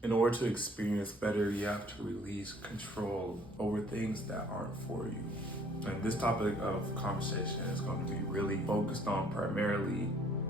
In order to experience better, you have to release control over things that aren't for you. And this topic of conversation is going to be really focused on primarily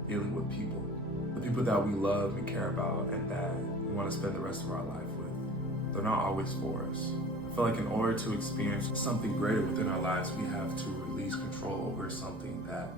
dealing with people, the people that we love and care about and that we want to spend the rest of our life with. They're not always for us. I feel like in order to experience something greater within our lives, we have to release control over something that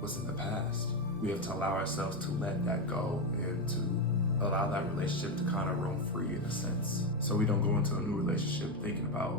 was in the past. We have to allow ourselves to let that go and to allow that relationship to kind of roam free in a sense. So we don't go into a new relationship thinking about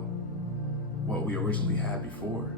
what we originally had before.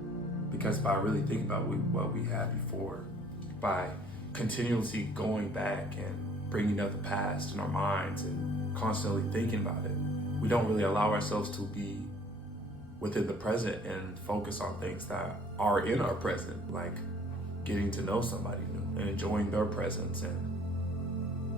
Because by really thinking about what we had before, by continuously going back and bringing up the past in our minds and constantly thinking about it, we don't really allow ourselves to be within the present and focus on things that are in our present, like getting to know somebody new and enjoying their presence and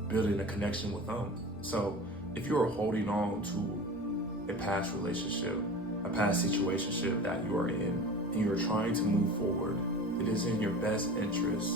building a connection with them. So if you are holding on to a past relationship, a past situationship that you are in, and you're trying to move forward, it is in your best interest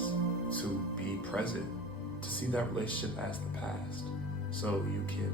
to be present, to see that relationship as the past, so you can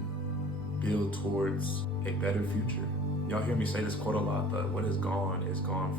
build towards a better future. Y'all hear me say this quote a lot, but what is gone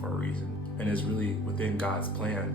for a reason. And it's really within God's plan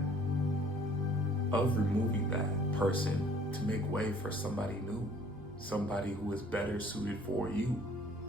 of removing that person to make way for somebody new, somebody who is better suited for you.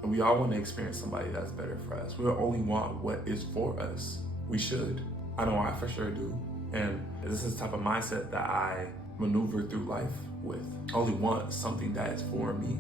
And we all want to experience somebody that's better for us. We only want what is for us. We should. I know I for sure do. And this is the type of mindset that I maneuver through life with. I only want something that is for me.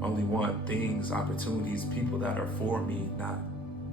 I only want things, opportunities, people that are for me, not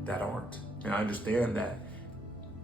that aren't. And I understand that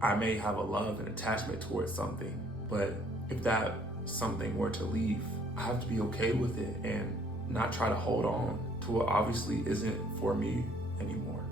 I may have a love and attachment towards something, but if that something were to leave, I have to be okay with it and not try to hold on to what obviously isn't for me anymore,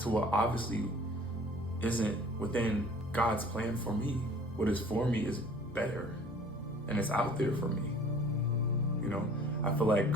to what obviously isn't within God's plan for me. What is for me is better, and it's out there for me. You know, I feel like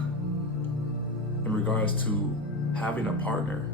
in regards to having a partner,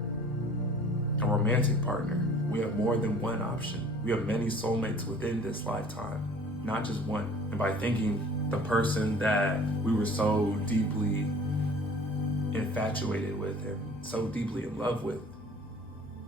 a romantic partner, we have more than one option. We have many soulmates within this lifetime, not just one. And by thinking the person that we were so deeply infatuated with and so deeply in love with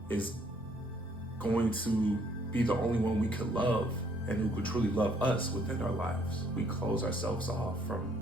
is going to be the only one we could love and who could truly love us within our lives, we close ourselves off from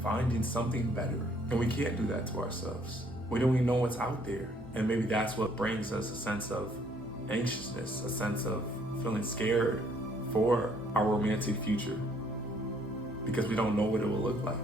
finding something better. And we can't do that to ourselves. We don't even know what's out there. And maybe that's what brings us a sense of anxiousness, a sense of feeling scared for our romantic future, because we don't know what it will look like.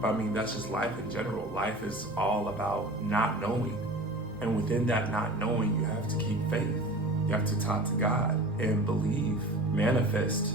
But I mean, that's just life in general. Life is all about not knowing. And within that not knowing, you have to keep faith. You have to talk to God and believe. Manifest.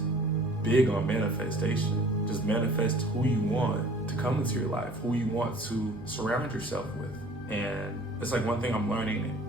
Big on manifestation. Just manifest who you want to come into your life, who you want to surround yourself with. And it's like one thing I'm learning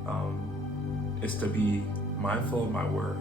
is to be mindful of my word.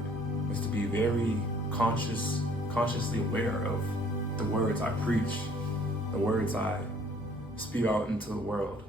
Is to be very consciously aware of the words I preach, the words I spew out into the world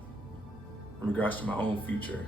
in regards to my own future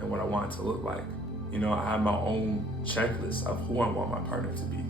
and what I want it to look like. You know, I have my own checklist of who I want my partner to be,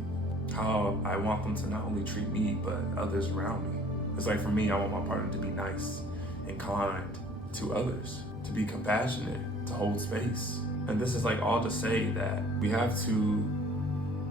how I want them to not only treat me, but others around me. It's like for me, I want my partner to be nice and kind to others, to be compassionate, to hold space. And this is like all to say that we have to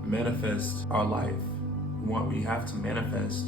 manifest our life. We have to manifest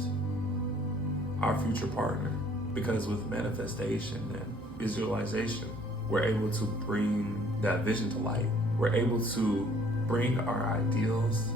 our future partner, because with manifestation and visualization, we're able to bring that vision to light. We're able to bring our ideals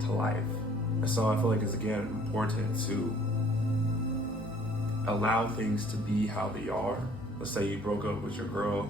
to life. And so I feel like it's again important to allow things to be how they are. Let's say you broke up with your girl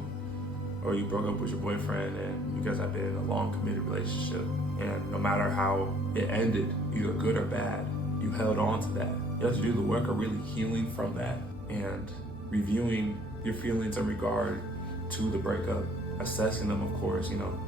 or you broke up with your boyfriend and you guys have been in a long committed relationship, and no matter how it ended, either good or bad, you held on to that. You have to do the work of really healing from that and reviewing your feelings in regard to the breakup, assessing them, of course, you know,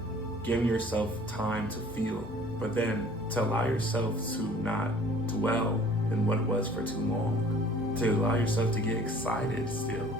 giving yourself time to feel, but then to allow yourself to not dwell in what it was for too long, to allow yourself to get excited still,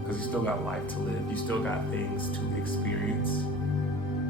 because you still got life to live, you still got things to experience,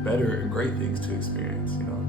better and great things to experience, you know,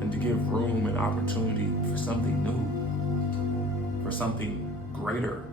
and to give room and opportunity for something new, for something greater,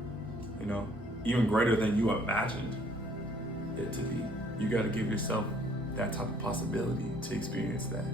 you know, even greater than you imagined it to be. You got to give yourself that type of possibility to experience that.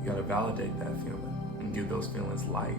You got to validate that feeling and give those feelings light.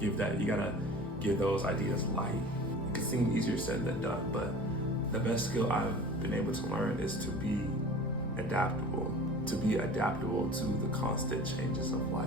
You got to give those ideas light. It can seem easier said than done, but the best skill I've been able to learn is to be adaptable to the constant changes of life.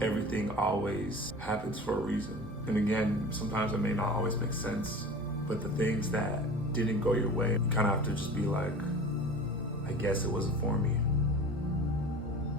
Everything always happens for a reason. And again, sometimes it may not always make sense, but the things that didn't go your way, you kind of have to just be like, I guess it wasn't for me.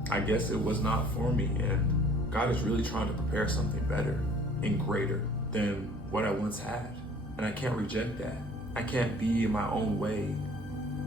I guess it was not for me. And God is really trying to prepare something better and greater than what I once had. And I can't reject that. I can't be in my own way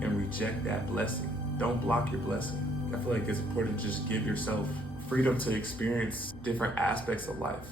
and reject that blessing. Don't block your blessing. I feel like it's important to just give yourself freedom to experience different aspects of life.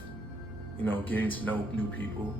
You know, getting to know new people,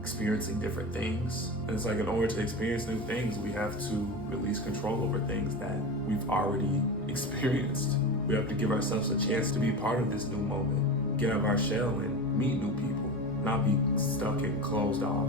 experiencing different things. And it's like, in order to experience new things, we have to release control over things that we've already experienced. We have to give ourselves a chance to be part of this new moment, get out of our shell and meet new people, not be stuck and closed off.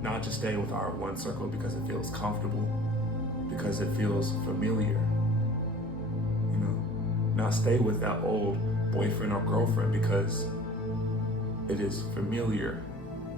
Not just stay with our one circle because it feels comfortable, because it feels familiar. You know, not stay with that old boyfriend or girlfriend because it is familiar.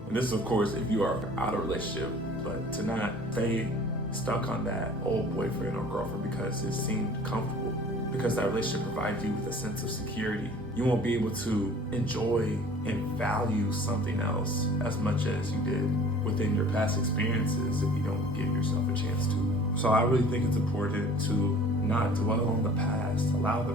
And this is, of course, if you are out of a relationship, but to not stay stuck on that old boyfriend or girlfriend because it seemed comfortable, because that relationship provides you with a sense of security. You won't be able to enjoy and value something else as much as you did within your past experiences if you don't give yourself a chance to. So I really think it's important to not dwell on the past, allow the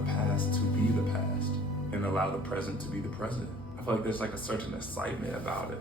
past to be the past, and allow the present to be the present. I feel like there's like a certain excitement about it,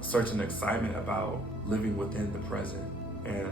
a certain excitement about living within the present and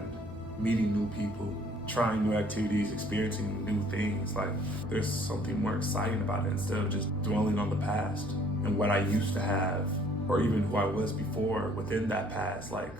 meeting new people, trying new activities, experiencing new things. Like, there's something more exciting about it instead of just dwelling on the past and what I used to have, or even who I was before within that past. Like,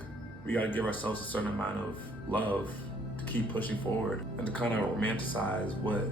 we gotta give ourselves a certain amount of love to keep pushing forward and to kind of romanticize what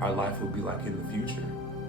our life will be like in the future.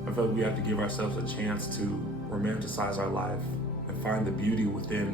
I feel like we have to give ourselves a chance to romanticize our life and find the beauty within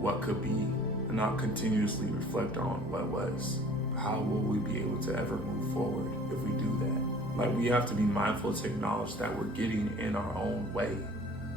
what could be and not continuously reflect on what was. How will we be able to ever move forward if we do that? Like, we have to be mindful to acknowledge that we're getting in our own way,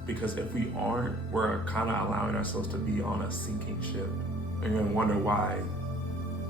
because if we aren't, we're kind of allowing ourselves to be on a sinking ship. And you're gonna wonder why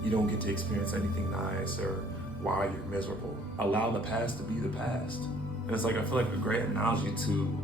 you don't get to experience anything nice or why you're miserable. Allow the past to be the past. And it's like, I feel like a great analogy to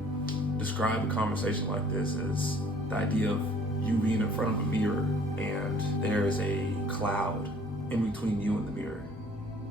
describe a conversation like this is the idea of you being in front of a mirror and there's a cloud in between you and the mirror.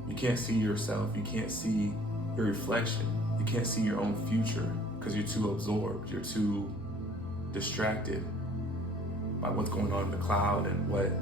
You can't see yourself, you can't see your reflection, you can't see your own future because you're too absorbed, you're too distracted by what's going on in the cloud and what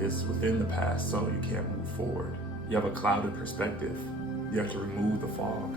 is within the past, so you can't move forward. You have a clouded perspective. You have to remove the fog,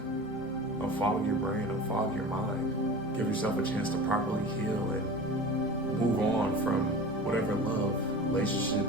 unfog your brain, unfog your mind. Give yourself a chance to properly heal and move on from whatever love, relationship,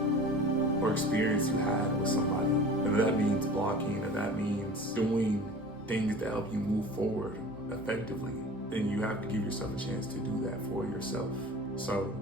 or experience you had with somebody. And that means blocking, and that means doing things to help you move forward effectively. Then you have to give yourself a chance to do that for yourself. So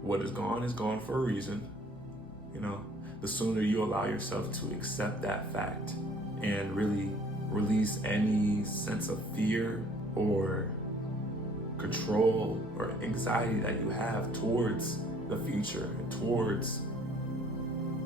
what is gone for a reason. You know, the sooner you allow yourself to accept that fact and really release any sense of fear or control or anxiety that you have towards the future and towards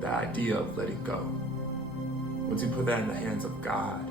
the idea of letting go. Once you put that in the hands of God,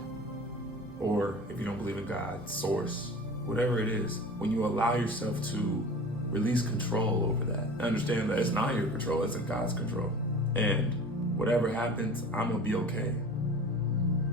or if you don't believe in God, source, whatever it is, when you allow yourself to release control over that, understand that it's not your control, it's in God's control. And whatever happens, I'm gonna be okay.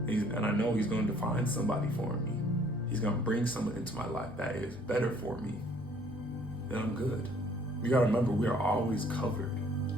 And I know He's going to find somebody for me. He's gonna bring someone into my life that is better for me. Then I'm good. You gotta remember, we are always covered.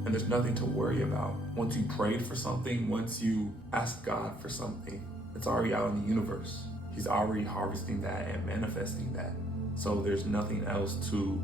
And there's nothing to worry about. Once you prayed for something, once you asked God for something, it's already out in the universe. He's already harvesting that and manifesting that. So there's nothing else to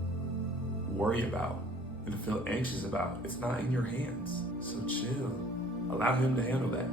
worry about and to feel anxious about. It's not in your hands. So chill. Allow Him to handle that.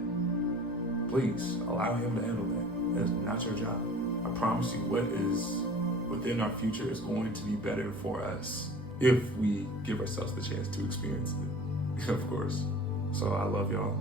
Please, allow Him to handle that. That's not your job. I promise you, what is within our future is going to be better for us if we give ourselves the chance to experience it, of course. So I love y'all.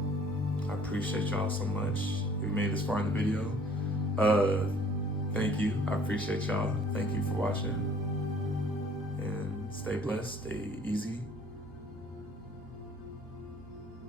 I appreciate y'all so much. If you made this far in the video, thank you. I appreciate y'all. Thank you for watching. And stay blessed, stay easy.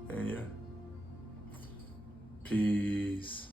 And yeah. Peace.